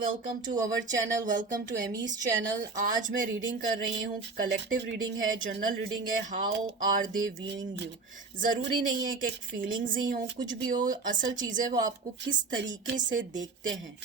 Welcome to our channel, welcome to Amy's channel. आज मैं reading कर रही हूँ, कलेक्टिव रीडिंग है, जनरल रीडिंग है। How are they viewing you. ज़रूरी नहीं है कि एक फीलिंग्स ही हो, कुछ भी हो, असल चीज़ है वो आपको किस तरीके से देखते हैं।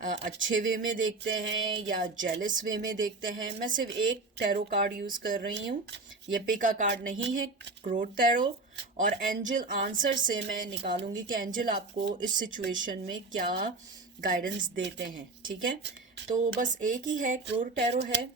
अच्छे वे में देखते हैं या जेलस वे में देखते हैं। मैं सिर्फ एक टैरो कार्ड यूज़ कर रही हूँ, ये पिका कार्ड नहीं है, क्रोट टैरो। और एंजल आंसर से मैं निकालूंगी कि एंजल आपको इस सिचुएशन में क्या गाइडेंस देते हैं। ठीक है, तो बस एक ही है, क्रोर टैरो है।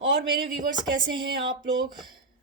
और मेरे व्यूवर्स कैसे हैं आप लोग?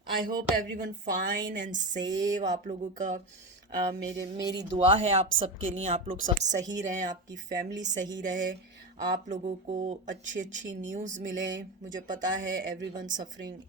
I hope everyone fine and save. आप लोगों का मेरी दुआ है आप सबके लिए, आप लोग सब सही रहें, आपकी फैमिली सही रहे, आप लोगों को अच्छी अच्छी न्यूज़ मिले। मुझे पता है एवरीवन सफरिंग,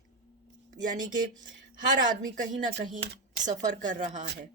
यानी कि हर आदमी कहीं ना कहीं सफ़र कर रहा है।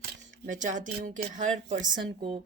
मैं चाहती हूँ कि हर पर्सन को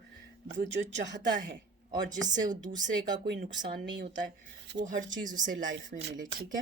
वो जो चाहता है और जिससे वो दूसरे का कोई नुकसान नहीं होता है, वो हर चीज़ उसे लाइफ में मिले। ठीक है,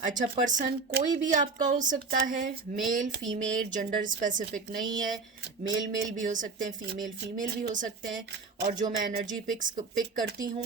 अच्छा, पर्सन कोई भी आपका हो सकता है, मेल फीमेल, जेंडर स्पेसिफिक नहीं है। मेल मेल भी हो सकते हैं, फीमेल फीमेल भी हो सकते हैं। और जो मैं एनर्जी पिक करती हूँ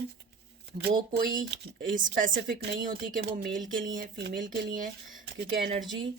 वो कोई स्पेसिफिक नहीं होती कि वो मेल के लिए है, फीमेल के लिए है, क्योंकि एनर्जी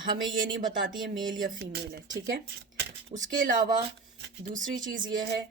हमें ये नहीं बताती है मेल या फीमेल है। ठीक है, उसके अलावा दूसरी चीज़ ये है,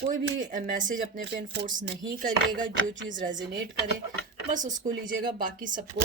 कोई भी मैसेज अपने पे इन्फोर्स नहीं करिएगा। जो चीज़ रेजोनेट करे बस उसको लीजिएगा, बाकी सबको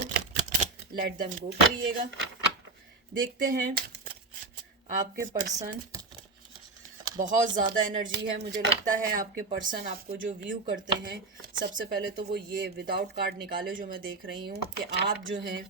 लेट देम गो करिएगा। देखते हैं आपके पर्सन, बहुत ज़्यादा एनर्जी है। मुझे लगता है आपके पर्सन आपको जो व्यू करते हैं, सबसे पहले तो वो ये विदाउट कार्ड निकाले जो मैं देख रही हूँ कि आप जो हैं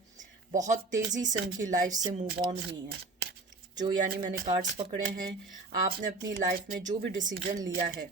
बहुत तेज़ी से उनकी लाइफ से मूव ऑन हुई हैं। जो यानी मैंने कार्ड्स पकड़े हैं, आपने अपनी लाइफ में जो भी डिसीजन लिया है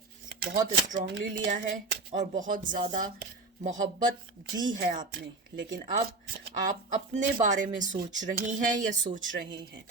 बहुत स्ट्रांगली लिया है और बहुत ज़्यादा मोहब्बत दी है आपने, लेकिन अब आप अपने बारे में सोच रही हैं या सोच रहे हैं।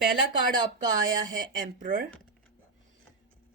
पहला कार्ड आपका आया है एम्परर,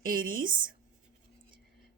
एरीज।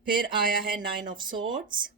फिर आया है 9 ऑफ सॉर्ड्स,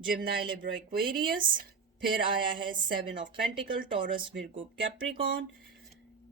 जिम्नाई, लिब्रा, एक्वेरियस। फिर आया है 7 of pentacle, taurus, Virgo, Capricorn.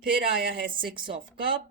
फिर आया है 6 of cup,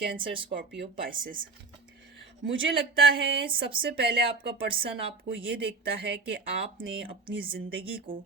cancer, Scorpio, Pisces. मुझे लगता है सबसे पहले आपका पर्सन आपको ये देखता है कि आपने अपनी ज़िंदगी को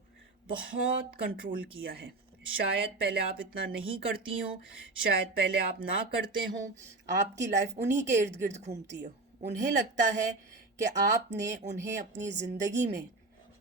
बहुत कंट्रोल किया है। शायद पहले आप इतना नहीं करती हो, शायद पहले आप ना करते हो, आपकी लाइफ उन्हीं के इर्द गिर्द घूमती हो। उन्हें लगता है कि आपने उन्हें अपनी ज़िंदगी में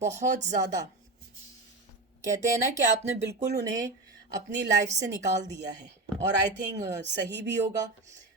बहुत ज़्यादा, कहते हैं ना कि आपने बिल्कुल उन्हें अपनी लाइफ से निकाल दिया है। और आई थिंक सही भी होगा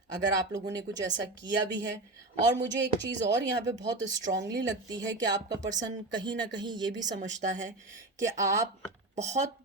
अगर आप लोगों ने कुछ ऐसा किया भी है। और मुझे एक चीज़ और यहाँ पे बहुत स्ट्रांगली लगती है कि आपका पर्सन कहीं ना कहीं ये भी समझता है कि आप बहुत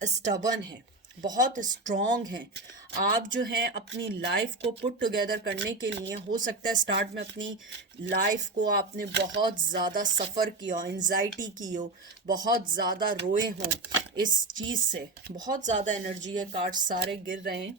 स्टबर्न हैं, बहुत स्ट्रॉन्ग हैं। आप जो हैं अपनी लाइफ को पुट टुगेदर करने के लिए, हो सकता है स्टार्ट में अपनी लाइफ को आपने बहुत ज़्यादा सफ़र किया, एंजाइटी की हो, बहुत ज़्यादा रोए हों इस चीज़ से। बहुत ज़्यादा एनर्जी है, कार्ड सारे गिर रहे हैं।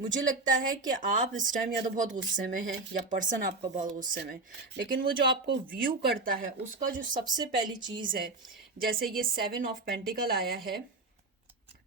मुझे लगता है कि आप इस टाइम या तो बहुत गुस्से में हैं या पर्सन आपका बहुत गुस्से में, लेकिन वो जो आपको व्यू करता है उसका जो सबसे पहली चीज़ है, जैसे ये 7 ऑफ पेंटिकल आया है,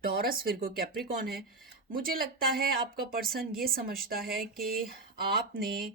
टॉरस, विर्गो, कैप्रिकॉन है। मुझे लगता है आपका पर्सन ये समझता है कि आपने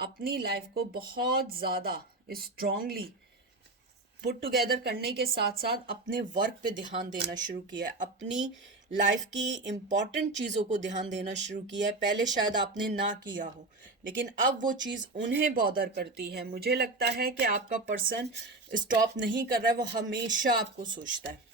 अपनी लाइफ को बहुत ज़्यादा स्ट्रांगली पुट टुगेदर करने के साथ साथ अपने वर्क पे ध्यान देना शुरू किया है, अपनी लाइफ की इम्पॉर्टेंट चीज़ों को ध्यान देना शुरू किया है। पहले शायद आपने ना किया हो, लेकिन अब वो चीज़ उन्हें बॉदर करती है। मुझे लगता है कि आपका पर्सन स्टॉप नहीं कर रहा है, वो हमेशा आपको सोचता है।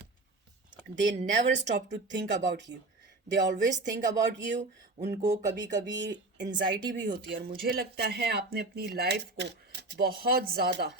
They never stop to think about you, they always think about you. उनको कभी कभी एनजाइटी भी होती है। और मुझे लगता है आपने अपनी लाइफ को बहुत ज़्यादा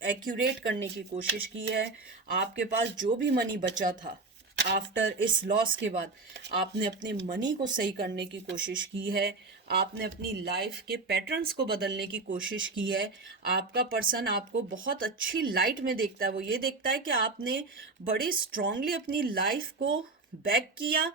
एक्यूरेट करने की कोशिश की है। आपके पास जो भी मनी बचा था आफ्टर इस लॉस के बाद, आपने अपने मनी को सही करने की कोशिश की है, आपने अपनी लाइफ के पैटर्न्स को बदलने की कोशिश की है। आपका पर्सन आपको बहुत अच्छी लाइट में देखता है। वो ये देखता है कि आपने बड़ी स्ट्रांगली अपनी लाइफ को बैक किया,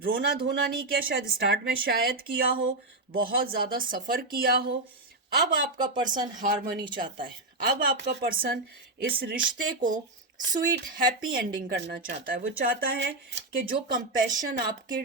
रोना धोना नहीं किया। शायद स्टार्ट में शायद किया हो, बहुत ज़्यादा सफ़र किया हो। अब आपका पर्सन हार्मनी चाहता है। अब आपका पर्सन इस रिश्ते को स्वीट हैप्पी एंडिंग करना चाहता है। वो चाहता है कि जो कंपैशन आपके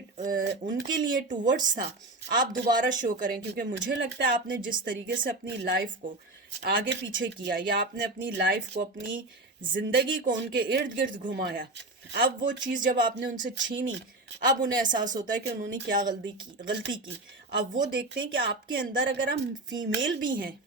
उनके लिए टूवर्ड्स था, आप दोबारा शो करें। क्योंकि मुझे लगता है आपने जिस तरीके से अपनी लाइफ को आगे पीछे किया, या आपने अपनी लाइफ को, अपनी जिंदगी को उनके इर्द गिर्द घुमाया। अब वो चीज़ जब आपने उनसे छीनी, अब उन्हें एहसास होता है कि उन्होंने क्या गलती की। अब वो देखते हैं कि आपके अंदर, अगर आप फीमेल भी हैं,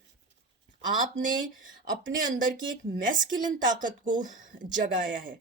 आपने अपने अंदर की एक मैस्कुलिन ताकत को जगाया है।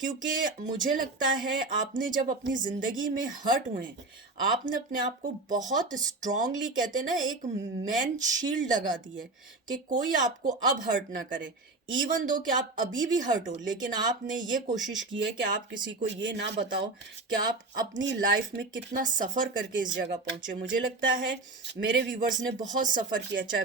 क्योंकि मुझे लगता है आपने जब अपनी ज़िंदगी में हर्ट हुए हैं, आपने अपने आप को बहुत स्ट्रांगली, कहते हैं ना, एक मैन शील्ड लगा दी है कि कोई आपको अब हर्ट ना करे। इवन दो कि आप अभी भी हर्ट हो, लेकिन आपने ये कोशिश की है कि आप किसी को ये ना बताओ कि आप अपनी लाइफ में कितना सफ़र करके इस जगह पहुंचे। मुझे लगता है मेरे व्यूवर्स ने बहुत सफ़र किया, चाहे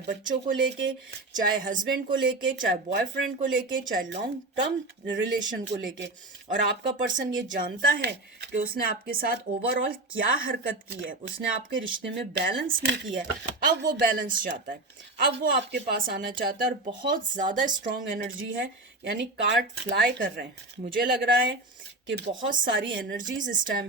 बच्चों को लेके, चाहे हस्बैंड को लेके, चाहे बॉयफ्रेंड को लेके, चाहे लॉन्ग टर्म रिलेशन को लेके। और आपका पर्सन ये जानता है कि उसने आपके साथ ओवरऑल क्या हरकत की है, उसने आपके रिश्ते में बैलेंस नहीं किया है। अब वो बैलेंस चाहता है, अब वो आपके पास आना चाहता है, और बहुत ज़्यादा स्ट्रॉन्ग एनर्जी है, यानी कार्ड फ्लाई कर रहे हैं। मुझे लग रहा है कि बहुत सारी एनर्जीज इस टाइम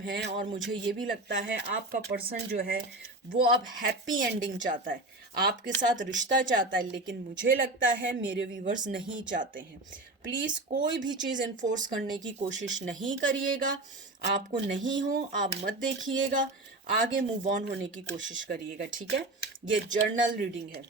हैं, और मुझे ये भी लगता है आपका पर्सन जो है वो अब हैप्पी एंडिंग चाहता है, आपके साथ रिश्ता चाहता है। लेकिन मुझे लगता है मेरे व्यूवर्स नहीं चाहते हैं। प्लीज़ कोई भी चीज़ इन्फोर्स करने की कोशिश नहीं करिएगा, आपको नहीं हो आप मत देखिएगा, आगे मूव ऑन होने की कोशिश करिएगा, ठीक है। ये जर्नल रीडिंग है।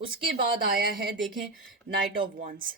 उसके बाद आया है, देखें, knight of wands,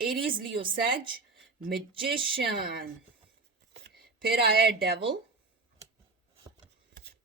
Aries, Leo, Sag, magician, फिर आया है devil,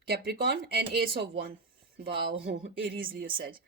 Capricorn and ace of wand. Wow, Aries, Leo, Sag.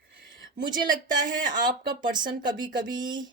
मुझे लगता है आपका पर्सन कभी कभी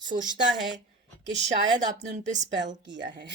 सोचता है कि शायद आपने उन पे स्पेल किया है।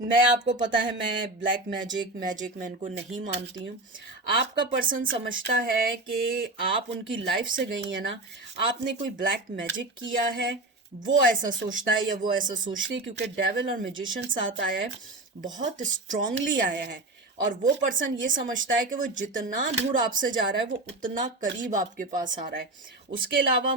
मैं, आपको पता है, मैं ब्लैक मैजिक मैं इनको नहीं मानती हूँ। आपका पर्सन समझता है कि आप उनकी लाइफ से गई है ना, आपने कोई ब्लैक मैजिक किया है, वो ऐसा सोचता है या वो ऐसा सोचती है। क्योंकि डेविल और मैजिशियन साथ आया है, बहुत स्ट्रांगली आया है, और वो पर्सन ये समझता है कि वो जितना दूर आपसे जा रहा है वो उतना करीब आपके पास आ रहा है। उसके अलावा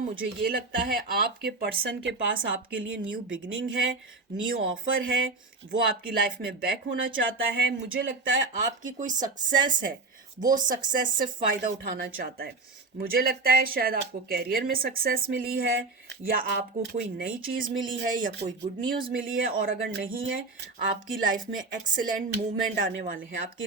मुझे ये लगता है आपके पर्सन के पास आपके लिए न्यू बिगनिंग है, न्यू ऑफर है, वो आपकी लाइफ में बैक होना चाहता है। मुझे लगता है आपकी कोई सक्सेस है, वो सक्सेस से फ़ायदा उठाना चाहता है। मुझे लगता है शायद आपको कैरियर में सक्सेस मिली है, या आपको कोई नई चीज़ मिली है, या कोई गुड न्यूज़ मिली है। और अगर नहीं है, आपकी लाइफ में एक्सीलेंट मूवमेंट आने वाले हैं, आपकी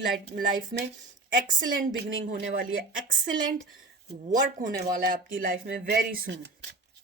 लाइफ में एक्सीलेंट बिगनिंग होने वाली है, एक्सीलेंट वर्क होने वाला है आपकी लाइफ में वेरी सुन।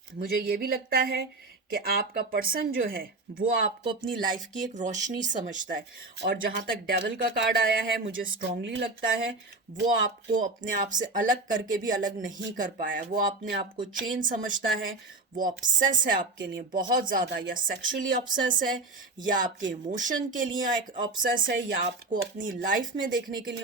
मुझे ये भी लगता है कि आपका पर्सन जो है वो आपको अपनी लाइफ की एक रोशनी समझता है। और जहाँ तक डेविल का कार्ड आया है, मुझे स्ट्रांगली लगता है वो आपको अपने आप से अलग करके भी अलग नहीं कर पाया। वो अपने आप को चेन समझता है, वो ऑब्सेस है आपके लिए बहुत ज़्यादा, या सेक्सुअली ऑब्सेस है, या आपके इमोशन के लिए एक ऑब्सेस है, या आपको अपनी लाइफ में देखने के लिए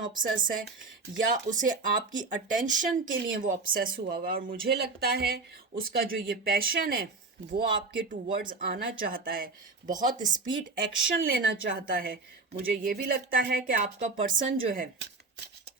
ऑब्सेस है, या उसे आपकी अटेंशन के लिए वो ऑब्सेस हुआ हुआ। और मुझे लगता है उसका जो ये पैशन है वो आपके टूवर्ड्स आना चाहता है, बहुत स्पीड एक्शन लेना चाहता है। मुझे ये भी लगता है कि आपका पर्सन जो है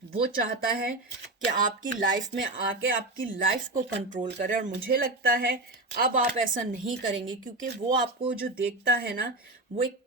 वो चाहता है कि आपकी लाइफ में आके आपकी लाइफ को कंट्रोल करे। और मुझे लगता है अब आप ऐसा नहीं करेंगे, क्योंकि वो आपको जो देखता है ना, वो एक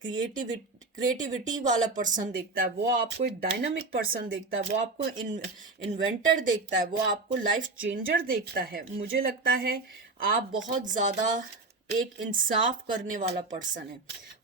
क्रिएटिविटी वाला पर्सन देखता है, वो आपको एक डायनामिक पर्सन देखता है, वो आपको इन्वेंटर देखता है, वो आपको लाइफ चेंजर देखता है। मुझे लगता है आप बहुत ज़्यादा एक इंसाफ करने वाला पर्सन है।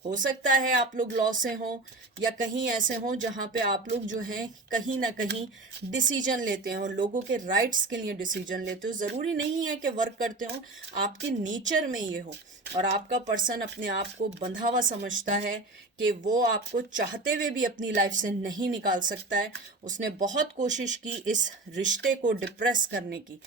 हो सकता है आप लोग लॉ से हों, या कहीं ऐसे हों जहाँ पे आप लोग जो हैं कहीं ना कहीं डिसीजन लेते हो, लोगों के राइट्स के लिए डिसीजन लेते हो। ज़रूरी नहीं है कि वर्क करते हो, आपके नेचर में ये हो। और आपका पर्सन अपने आप को बंधा हुआ समझता है कि वो आपको चाहते हुए भी अपनी लाइफ से नहीं निकाल सकता है। उसने बहुत कोशिश की इस रिश्ते को डिप्रेस करने की,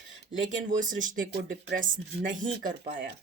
लेकिन वो इस रिश्ते को डिप्रेस नहीं कर पाया।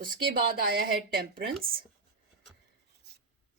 उसके बाद आया है टेम्परेंस,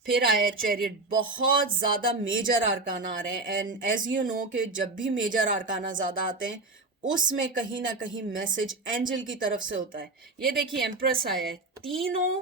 फिर आया चैरियट। बहुत ज़्यादा मेजर आर्काना आ रहे हैं, एंड एज यू नो कि जब भी मेजर आर्काना ज़्यादा आते हैं उसमें कहीं ना कहीं मैसेज एंजल की तरफ से होता है। ये देखिए, एम्प्रेस आया है, तीनों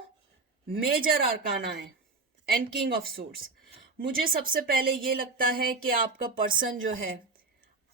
मेजर आर्काना है, एंड किंग ऑफ सूट्स। मुझे सबसे पहले ये लगता है कि आपका पर्सन जो है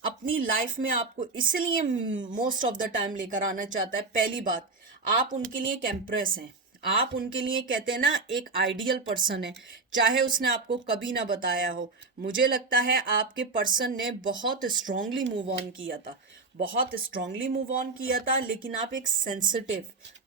अपनी लाइफ में आपको इसलिए मोस्ट ऑफ द टाइम लेकर आना चाहता है। पहली बात, आप उनके लिए एक एम्प्रेस हैं, आप उनके लिए, कहते हैं ना, एक आइडियल पर्सन है, चाहे उसने आपको कभी ना बताया हो। मुझे लगता है आपके पर्सन ने बहुत स्ट्रांगली मूव ऑन किया था, बहुत स्ट्रांगली मूव ऑन किया था, लेकिन आप एक sensitive,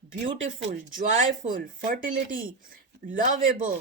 beautiful, joyful, fertility, lovable,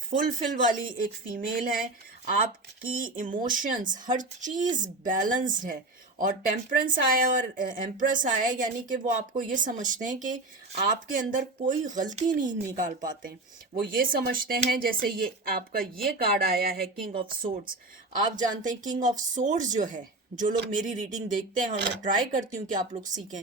fulfil वाली एक फीमेल है। आपकी इमोशंस हर चीज़ बैलेंस्ड है। और टेम्परेंस आया और एम्प्रेस आया, यानी कि वो आपको ये समझते हैं कि आपके अंदर कोई गलती नहीं निकाल पाते हैं। वो ये समझते हैं, जैसे ये आपका ये कार्ड आया है किंग ऑफ सोर्ड्स। आप जानते हैं किंग ऑफ सोर्ड्स जो है, जो लोग मेरी रीडिंग देखते हैं, और मैं ट्राई करती हूँ कि आप लोग सीखें,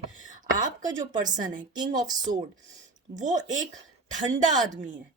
आपका जो पर्सन है किंग ऑफ सोर्ड, वो एक ठंडा आदमी है,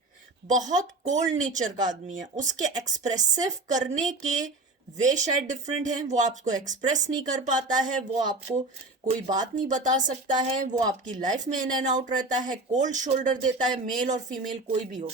बहुत कोल्ड नेचर का आदमी है। उसके एक्सप्रेसिव करने के वे शायद डिफरेंट हैं। वो आपको एक्सप्रेस नहीं कर पाता है, वो आपको कोई बात नहीं बता सकता है, वो आपकी लाइफ में इन एंड आउट रहता है, कोल्ड शोल्डर देता है, मेल और फीमेल कोई भी हो।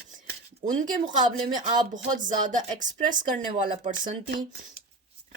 उनके मुकाबले में आप बहुत ज़्यादा एक्सप्रेस करने वाला पर्सन थी।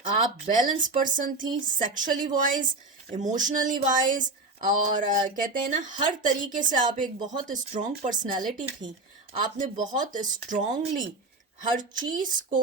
आप बैलेंस पर्सन थी, सेक्सुअली वाइज, इमोशनली वाइज, और कहते हैं ना, हर तरीके से आप एक बहुत स्ट्रॉन्ग पर्सनैलिटी थी। आपने बहुत स्ट्रॉन्गली हर चीज़ को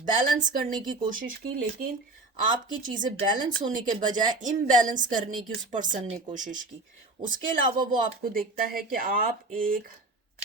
बैलेंस करने की कोशिश की, लेकिन आपकी चीज़ें बैलेंस होने के बजाय इम्बैलेंस करने की उस पर्सन ने कोशिश की। उसके अलावा वो आपको देखता है कि आप एक,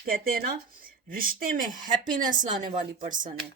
कहते हैं ना, रिश्ते में हैप्पीनेस लाने वाली पर्सन है।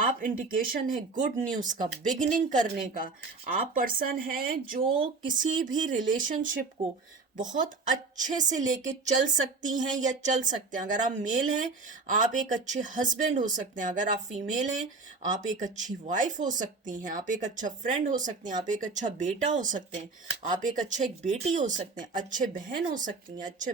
आप इंडिकेशन है गुड न्यूज़ का, बिगिनिंग करने का। आप पर्सन है जो किसी भी रिलेशनशिप को बहुत अच्छे से लेके चल सकती हैं या चल सकते हैं। अगर आप मेल हैं, आप एक अच्छे हस्बैंड हो सकते हैं। अगर आप फीमेल हैं, आप एक अच्छी वाइफ हो सकती हैं। आप एक अच्छा फ्रेंड हो सकती हैं। आप एक अच्छा बेटा हो सकते हैं। आप एक अच्छे एक बेटी हो सकते हैं। अच्छे बहन हो सकती हैं। अच्छे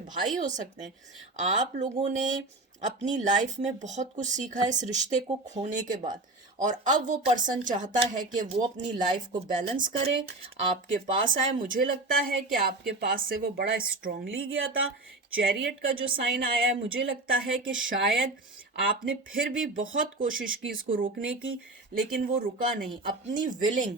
भाई हो सकते हैं। आप लोगों ने अपनी लाइफ में बहुत कुछ सीखा इस रिश्ते को खोने के बाद, और अब वो पर्सन चाहता है कि वो अपनी लाइफ को बैलेंस करे, आपके पास आए। मुझे लगता है कि आपके पास से वो बड़ा स्ट्रांगली गया था। चैरियट का जो साइन आया है, मुझे लगता है कि शायद आपने फिर भी बहुत कोशिश की इसको रोकने की, लेकिन वो रुका नहीं। अपनी विलिंग,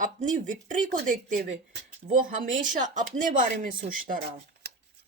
अपनी विक्ट्री को देखते हुए वो हमेशा अपने बारे में सोचता रहा।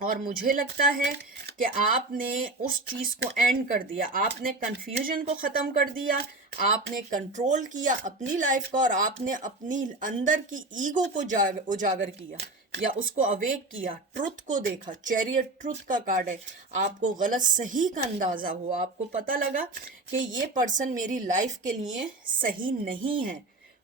और मुझे लगता है कि आपने उस चीज़ को एंड कर दिया। आपने कन्फ्यूजन को ख़त्म कर दिया। आपने कंट्रोल किया अपनी लाइफ का, और आपने अपनी अंदर की ईगो को उजागर किया, या उसको अवेक किया, ट्रुथ को देखा। चैरियट ट्रुथ का कार्ड है। आपको गलत सही का अंदाज़ा हुआ। आपको पता लगा कि ये पर्सन मेरी लाइफ के लिए सही नहीं है।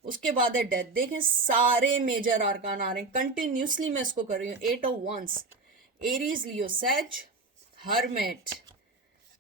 उसके बाद है डेथ। देखें, सारे मेजर आर्कान आ रहे हैं कंटिन्यूसली। मैं इसको कर रही हूँ। 8 of wands, Aries, Leo, sage, hermit,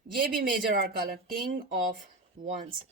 ये भी major arcana, king of wands.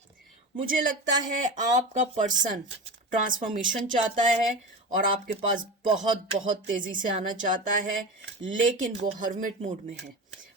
मुझे लगता है आपका पर्सन ट्रांसफॉर्मेशन चाहता है और आपके पास बहुत बहुत तेज़ी से आना चाहता है, लेकिन वो हर्मिट मूड में है।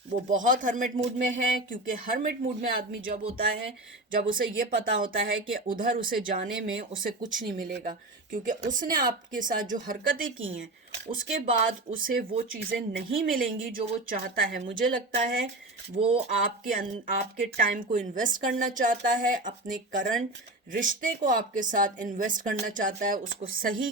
वो बहुत हर्मिट मूड में है, क्योंकि हर्मिट मूड में आदमी जब होता है, जब उसे ये पता होता है कि उधर उसे जाने में उसे कुछ नहीं मिलेगा, क्योंकि उसने आपके साथ जो हरकतें की हैं उसके बाद उसे वो चीज़ें नहीं मिलेंगी जो वो चाहता है। मुझे लगता है वो आपके टाइम को इन्वेस्ट करना चाहता है, अपने करंट रिश्ते को आपके साथ इन्वेस्ट करना चाहता है, उसको सही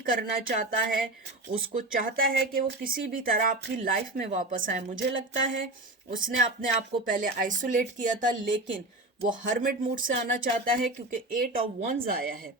करना चाहता है, उसको चाहता है कि वो किसी भी तरह आपकी लाइफ में वापस आए। मुझे लगता है उसने अपने आप को पहले आइसोलेट किया था, लेकिन वो हर्मिट मूड से आना चाहता है, क्योंकि 8 ऑफ वंस आया है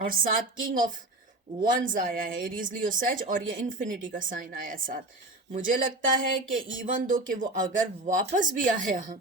और 7 किंग ऑफ वंस आया है, एरीज, लियो, सेज, और ये इन्फिनिटी का साइन आया है 7। मुझे लगता है कि इवन दो कि वो अगर वापस भी आया,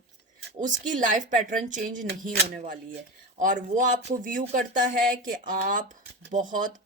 उसकी लाइफ पैटर्न चेंज नहीं होने वाली है, और वो आपको व्यू करता है कि आप बहुत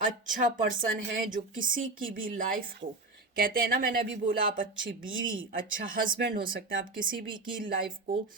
अच्छा पर्सन है, जो किसी की भी लाइफ को, कहते हैं ना, मैंने अभी बोला, आप अच्छी बीवी, अच्छा हस्बैंड हो सकते हैं, आप किसी भी की लाइफ को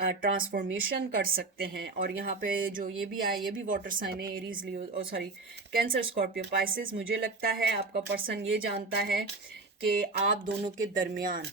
ट्रांसफॉर्मेशन कर सकते हैं। और यहाँ पे जो ये भी आया, ये भी वाटर साइन है, एरीज, लियो, सॉरी, कैंसर, स्कॉर्पियो, पाइसेस। मुझे लगता है आपका पर्सन ये जानता है कि आप दोनों के दरमियान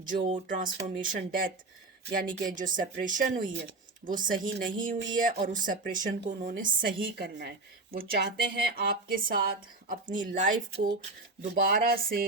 जो ट्रांसफॉर्मेशन, डेथ, यानी कि जो सेपरेशन हुई है, वो सही नहीं हुई है, और उस सेपरेशन को उन्होंने सही करना है। वो चाहते हैं आपके साथ अपनी लाइफ को दोबारा से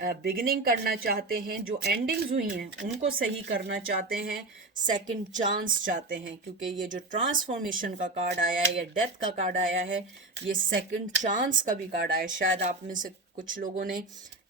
बिगिनिंग करना चाहते हैं। जो एंडिंग्स हुई हैं उनको सही करना चाहते हैं, सेकंड चांस चाहते हैं, क्योंकि ये जो ट्रांसफॉर्मेशन का कार्ड आया है या डेथ का कार्ड आया है, ये सेकंड चांस का भी कार्ड आया है। शायद आप में से कुछ लोगों ने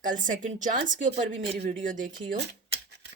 कल सेकंड चांस के ऊपर भी मेरी वीडियो देखी हो।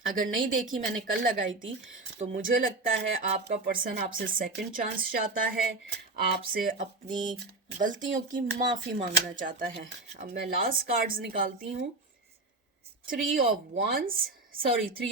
अगर नहीं देखी, मैंने कल लगाई थी। तो मुझे लगता है आपका पर्सन आपसे सेकंड चांस चाहता है, आपसे अपनी गलतियों की माफी मांगना चाहता है। अब मैं लास्ट कार्ड्स निकालती हूँ। 3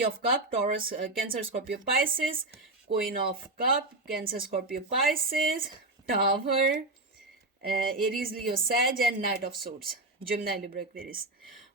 of cup, Taurus, Cancer, Scorpio, Pisces, Queen of cup, Cancer, Scorpio, Pisces, Tower, Aries, Leo, Sag and knight of swords, Gemini, Libra, Aquarius.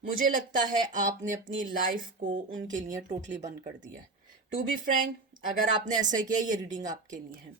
मुझे लगता है आपने अपनी लाइफ को उनके लिए टोटली बंद कर दिया है। टू बी फ्रैंक, अगर आपने ऐसा किया, ये रीडिंग आपके लिए है।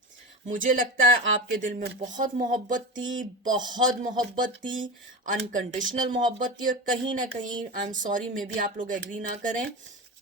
मुझे लगता है आपके दिल में बहुत मोहब्बत थी, बहुत मोहब्बत थी, अनकंडीशनल मोहब्बत थी, और कहीं ना कहीं, I am sorry, may be आप लोग एग्री ना करें,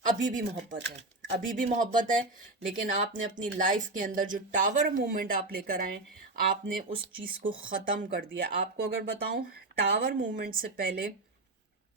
अभी भी मोहब्बत है, अभी भी मोहब्बत है। लेकिन आपने अपनी लाइफ के अंदर जो टावर मूवमेंट आप लेकर आए, आपने उस चीज़ को ख़त्म कर दिया। आपको अगर बताऊं, टावर मूवमेंट से पहले,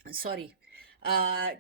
सॉरी,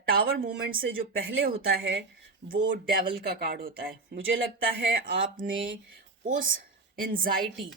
टावर मूवमेंट से जो पहले होता है वो डेवल का कार्ड होता है। मुझे लगता है आपने उस एंजाइटी,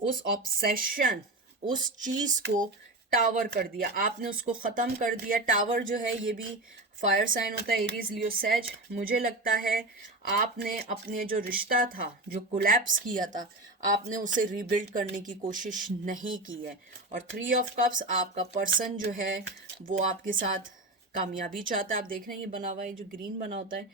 उस ऑब्सेशन, उस चीज को टावर कर दिया, आपने उसको खत्म कर दिया। टावर जो है ये भी फायर साइन होता है, एरीज, लियो, सैज। मुझे लगता है आपने अपने जो रिश्ता था, जो कोलैप्स किया था, आपने उसे रीबिल्ड करने की कोशिश नहीं की है। और 3 of cups, आपका पर्सन जो है वो आपके साथ कामयाबी चाहता है। आप देख रहे हैं ये बना हुआ है, जो ग्रीन बना होता है,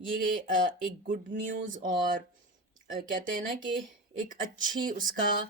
ये एक गुड न्यूज़ और कहते हैं ना कि एक अच्छी उसका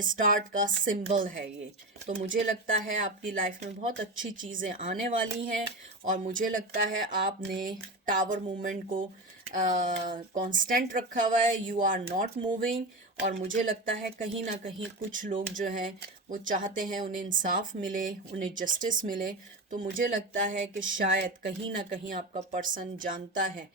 स्टार्ट का सिंबल है ये। तो मुझे लगता है आपकी लाइफ में बहुत अच्छी चीज़ें आने वाली हैं, और मुझे लगता है आपने टावर मूवमेंट को कांस्टेंट रखा हुआ है, यू आर नॉट मूविंग। और मुझे लगता है कहीं ना कहीं कुछ लोग जो हैं वो चाहते हैं उन्हें इंसाफ मिले, उन्हें जस्टिस मिले। तो मुझे लगता है कि शायद कहीं ना कहीं आपका पर्सन जानता है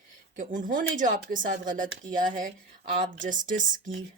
कि उन्होंने जो आपके साथ गलत किया है, आप जस्टिस की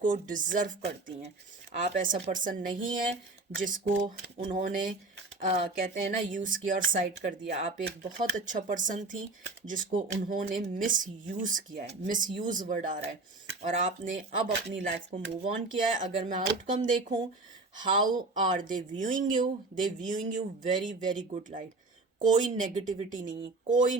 को डिज़र्व करती हैं। आप ऐसा पर्सन नहीं है जिसको उन्होंने कहते हैं ना यूज़ किया और साइड कर दिया। आप एक बहुत अच्छा पर्सन थी जिसको उन्होंने मिस यूज़ किया है, मिस यूज़ वर्ड आ रहा है, और आपने अब अपनी लाइफ को मूव ऑन किया है। अगर मैं आउटकम देखूं, how are they viewing you, they viewing you very very good light. कोई नेगेटिविटी नहीं, कोई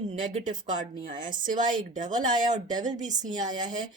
नेगेटिव कार्ड नहीं आया है, सिवाय एक डेवल आया, और डेवल भी इसलिए आया है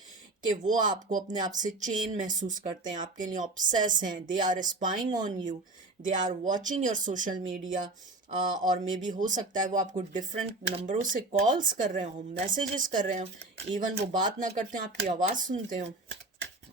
कि वो आपको अपने आप से चेन महसूस करते हैं, आपके लिए ऑब्सेस हैं, they are spying on you, they are watching your social media. और मे बी हो सकता है वो आपको डिफरेंट नंबरों से कॉल्स कर रहे हो, मैसेजेस कर रहे हो, इवन वो बात ना करते हो, आपकी आवाज़ सुनते हो।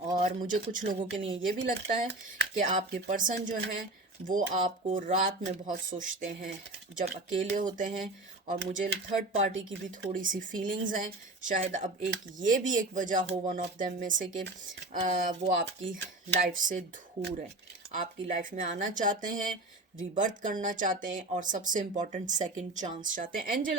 और मुझे कुछ लोगों के लिए ये भी लगता है कि आपके पर्सन जो हैं वो आपको रात में बहुत सोचते हैं जब अकेले होते हैं। और मुझे थर्ड पार्टी की भी थोड़ी सी फीलिंग्स हैं, शायद अब एक ये भी एक वजह हो वन ऑफ देम में से कि वो आपकी लाइफ से दूर है, आपकी लाइफ में आना चाहते हैं, रीबर्थ करना चाहते हैं, और सबसे इम्पोर्टेंट सेकंड चांस चाहते हैं। एंजल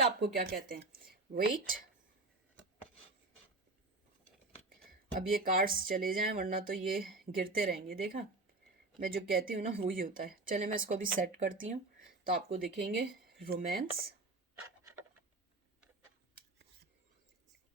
आपको क्या कहते हैं? वेट, अब ये कार्ड्स चले जाएं वरना तो ये गिरते रहेंगे। देखा, मैं जो कहती हूँ ना वही होता है। चले मैं इसको अभी सेट करती हूँ तो आपको दिखेंगे रोमांस,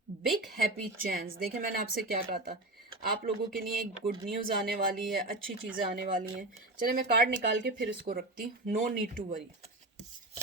बिग हैप्पी चांस। देखें मैंने आपसे क्या कहा था, आप लोगों के लिए एक गुड न्यूज़ आने वाली है, अच्छी चीज़ें आने वाली हैं। चले मैं कार्ड निकाल के फिर इसको रखती हूँ। No need to worry.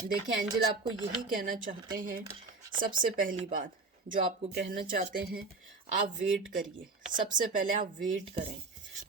देखिए एंजल आपको यही कहना चाहते हैं, सबसे पहली बात जो आपको कहना चाहते हैं, आप वेट करिए। सबसे पहले आप वेट करें,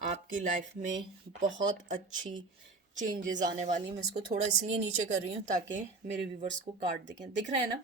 आपकी लाइफ में बहुत अच्छी चेंजेस आने वाली हैं। मैं इसको थोड़ा इसलिए नीचे कर रही हूँ ताकि मेरे व्यूवर्स को कार्ड दिखें, दिख रहा है ना।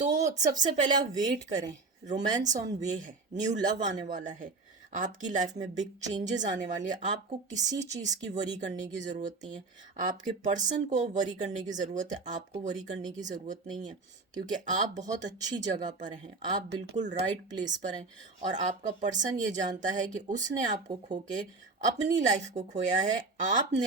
तो सबसे पहले आप वेट करें, रोमांस ऑन वे है, न्यू लव आने वाला है, आपकी लाइफ में बिग चेंजेस आने वाली है। आपको किसी चीज़ की वरी करने की ज़रूरत नहीं है, आपके पर्सन को वरी करने की ज़रूरत है, आपको वरी करने की ज़रूरत नहीं है, क्योंकि आप बहुत अच्छी जगह पर हैं, आप बिल्कुल राइट प्लेस पर हैं। और आपका पर्सन ये जानता है कि उसने आपको खो के अपनी लाइफ को खोया है। आपने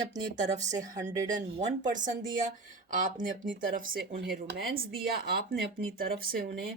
अपनी तरफ से 101% दिया, आपने अपनी तरफ से उन्हें रोमांस दिया, आपने अपनी तरफ से उन्हें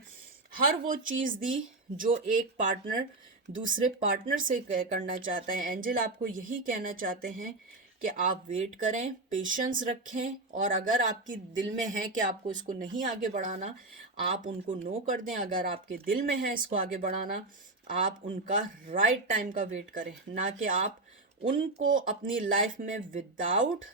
हर वो चीज़ दी जो एक पार्टनर दूसरे पार्टनर से करना चाहता है। एंजल आपको यही कहना चाहते हैं कि आप वेट करें, पेशेंस रखें, और अगर आपकी दिल में है कि आपको इसको नहीं आगे बढ़ाना, आप उनको नो कर दें। अगर आपके दिल में है इसको आगे बढ़ाना, आप उनका राइट टाइम का वेट करें, ना कि आप उनको अपनी लाइफ में विदाउट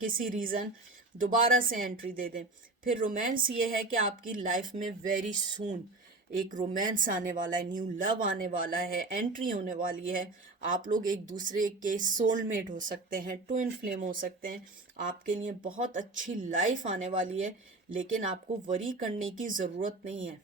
किसी रीज़न दोबारा से एंट्री दे दें। फिर रोमांस ये है कि आपकी लाइफ में वेरी सून एक रोमांस आने वाला है, न्यू लव आने वाला है, एंट्री होने वाली है। आप लोग एक दूसरे के सोलमेट हो सकते हैं, ट्विन फ्लेम हो सकते हैं। आपके लिए बहुत अच्छी लाइफ आने वाली है, लेकिन आपको वरी करने की ज़रूरत नहीं है।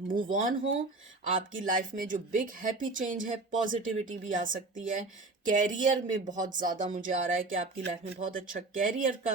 मूव ऑन हो। आपकी लाइफ में जो बिग हैप्पी चेंज है, पॉजिटिविटी भी आ सकती है। कैरियर में बहुत ज़्यादा मुझे आ रहा है कि आपकी लाइफ में बहुत अच्छा कैरियर का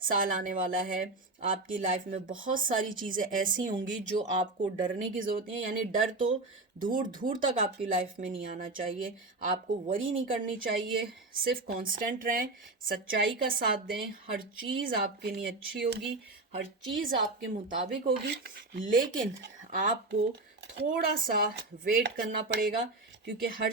साल आने वाला है। आपकी लाइफ में बहुत सारी चीज़ें ऐसी होंगी जो आपको डरने की ज़रूरत नहीं है, यानी डर तो दूर दूर तक आपकी लाइफ में नहीं आना चाहिए। आपको वरी नहीं करनी चाहिए, सिर्फ कांस्टेंट रहें, सच्चाई का साथ दें। हर चीज़ आपके लिए अच्छी होगी, हर चीज़ आपके मुताबिक होगी, लेकिन आपको थोड़ा सा वेट करना पड़ेगा, क्योंकि हर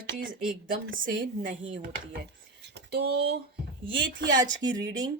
चीज़ एकदम से नहीं होती है। तो ये थी आज की रीडिंग।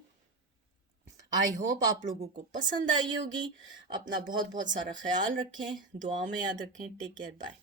आई होप आप लोगों को पसंद आई होगी। अपना बहुत बहुत सारा ख्याल रखें, दुआ में याद रखें। Take care, bye.